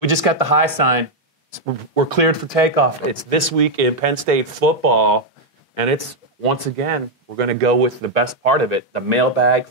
We just got the high sign. We're cleared for takeoff. It's this week in Penn State football, and it's, once again, we're going to go with the best part of it, the mailbag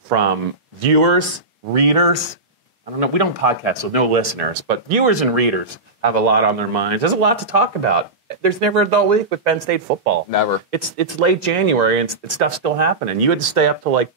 from viewers, readers. I don't know, we don't podcast, so no listeners, but viewers and readers have a lot on their minds. There's a lot to talk about. There's never a dull week with Penn State football. Never. It's late January, and stuff's still happening. You had to stay up till like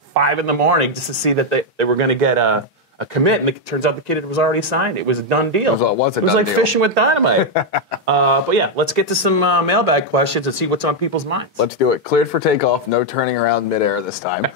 5 in the morning just to see that they were going to get a commit, and it turns out the kid was already signed. It was a done deal. It was like fishing with dynamite. But yeah, let's get to some mailbag questions and see what's on people's minds. Let's do it. Cleared for takeoff. No turning around midair this time.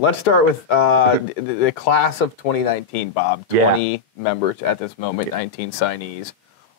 Let's start with the class of 2019, Bob. 20 members at this moment, 19 signees.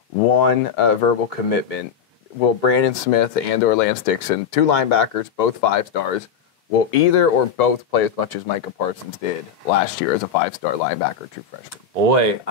1 verbal commitment. Will Brandon Smith and or Lance Dixon, 2 linebackers, both 5 stars, will either or both play as much as Micah Parsons did last year as a 5-star linebacker, true freshman? Boy,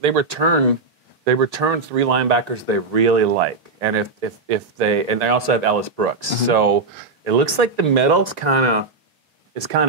they returned 3 linebackers they really like, and if they also have Ellis Brooks. So it looks like the middle is kind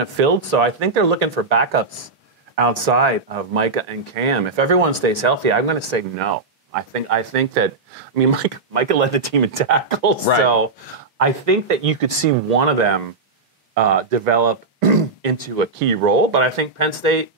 of filled. So I think they're looking for backups outside of Micah and Cam. If everyone stays healthy, I'm going to say no. I think that Micah led the team in tackles, right. So I think that you could see one of them develop into a key role, but I think Penn State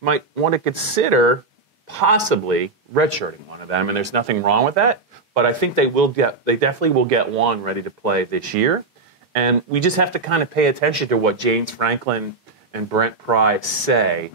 might want to consider possibly redshirting one of them, and there's nothing wrong with that. But I think they definitely will get one ready to play this year, and we just have to kind of pay attention to what James Franklin and Brent Pry say,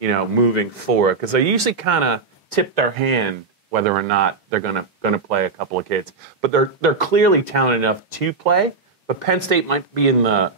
moving forward, because they usually kind of tip their hand whether or not they're going to play a couple of kids, but they're clearly talented enough to play. But Penn State might be in the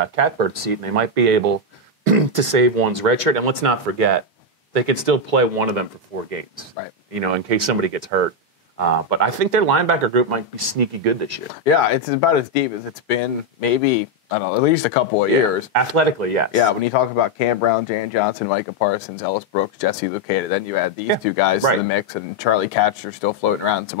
catbird seat, and they might be able to save one's redshirt. And let's not forget, they can still play one of them for 4 games, right? In case somebody gets hurt. But I think their linebacker group might be sneaky good this year. Yeah, it's about as deep as it's been, maybe, I don't know, at least a couple of years. Athletically, yes. Yeah, when you talk about Cam Brown, Jan Johnson, Micah Parsons, Ellis Brooks, Jesse Lucada, then you add these 2 guys to the mix, and Charlie Katcher still floating around, and some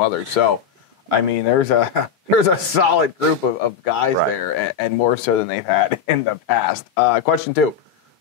others. So, I mean, there's a solid group of guys there, and more so than they've had in the past. Question 2,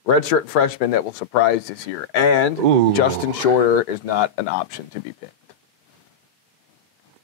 redshirt freshman that will surprise this year, and Justin Shorter is not an option to be picked.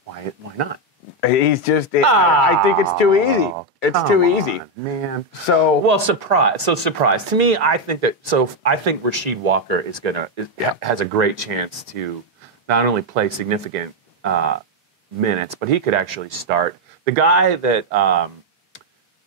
Why not? He's just. I think it's too easy. It's too easy, man. So surprise. To me, I think Rasheed Walker has a great chance to not only play significant minutes, but he could actually start. The guy that I'm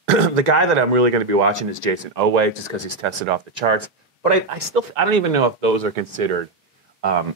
really going to be watching is Jason Oweh, just because he's tested off the charts. But I don't even know if those are considered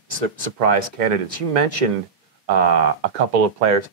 surprise candidates. You mentioned a couple of players.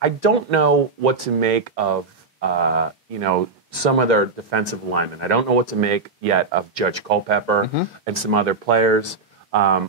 I don't know what to make of some of their defensive linemen. I don't know what to make yet of Judge Culpepper and some other players. I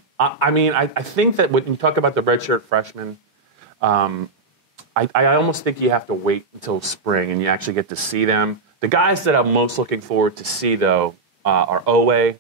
think that when you talk about the redshirt freshmen, I almost think you have to wait until spring and you actually get to see them. The guys that I'm most looking forward to see, though, are Oweh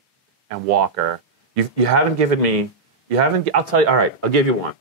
and Walker. You haven't given me. I'll tell you. All right, I'll give you one.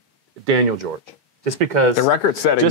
Daniel George. Just because the record-setting,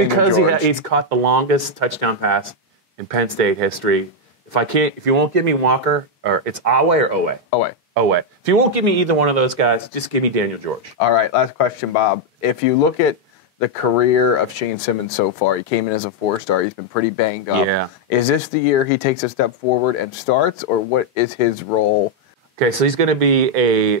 he's caught the longest touchdown pass in Penn State history. If you won't give me Walker, or it's Oweh or Oweh. Oweh. If you won't give me either one of those guys, just give me Daniel George. All right, last question, Bob. If you look at the career of Shane Simmons so far, he came in as a 4-star. He's been pretty banged up. Yeah. Is this the year he takes a step forward and starts, or what is his role? Okay, so he's going to be a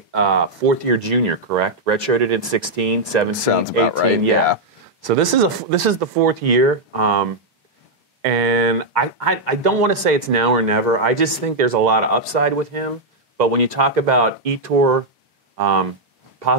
4th-year junior, correct? Redshirted in 16, 17, Sounds about 18. right, yeah. So this is the 4th year, and I don't want to say it's now or never. I just think there's a lot of upside with him. But when you talk about Etor,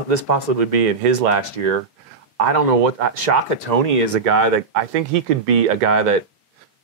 this possibly would be in his last year. I don't know what Shaka Toney is a guy that I think he could be a guy that,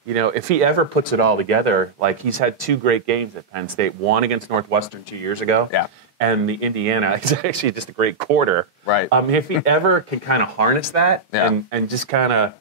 if he ever puts it all together, like he's had 2 great games at Penn State, one against Northwestern 2 years ago. Yeah. And the Indiana is actually just a great quarter. Right. If he ever can kind of harness that and just kind of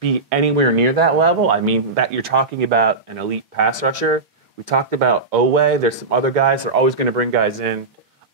be anywhere near that level, I mean, that you're talking about an elite pass rusher. We talked about Oweh. There's some other guys. They're always going to bring guys in.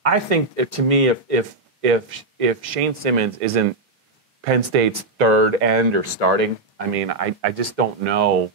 I think, to me, if Shane Simmons isn't Penn State's 3rd end or starting, I mean, I just don't know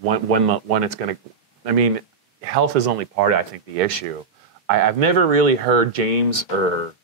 when it's going to. I mean, health is only part of, I think, the issue. I've never really heard James or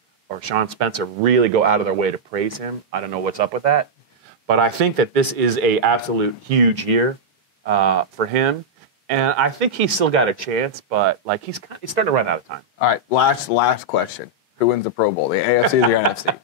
Sean Spencer really go out of their way to praise him. I don't know what's up with that. But I think that this is a absolute huge year for him. And I think he's still got a chance, but like he's starting to run out of time. All right, last question. Who wins the Pro Bowl, the AFC or the NFC?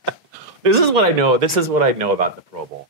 This is what I know. This is what I know about the Pro Bowl.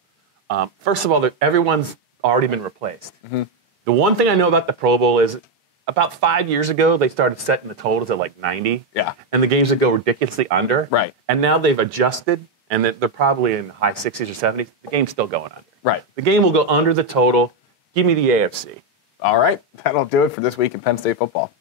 First of all, everyone's already been replaced. Mm-hmm. The one thing I know about the Pro Bowl is about 5 years ago, they started setting the totals at like 90. Yeah. And the games would go ridiculously under. Right. And now they've adjusted, and they're probably in high 60s or 70s. The game's still going under. Right. The game will go under the total. Give me the AFC. All right. That'll do it for this week in Penn State football.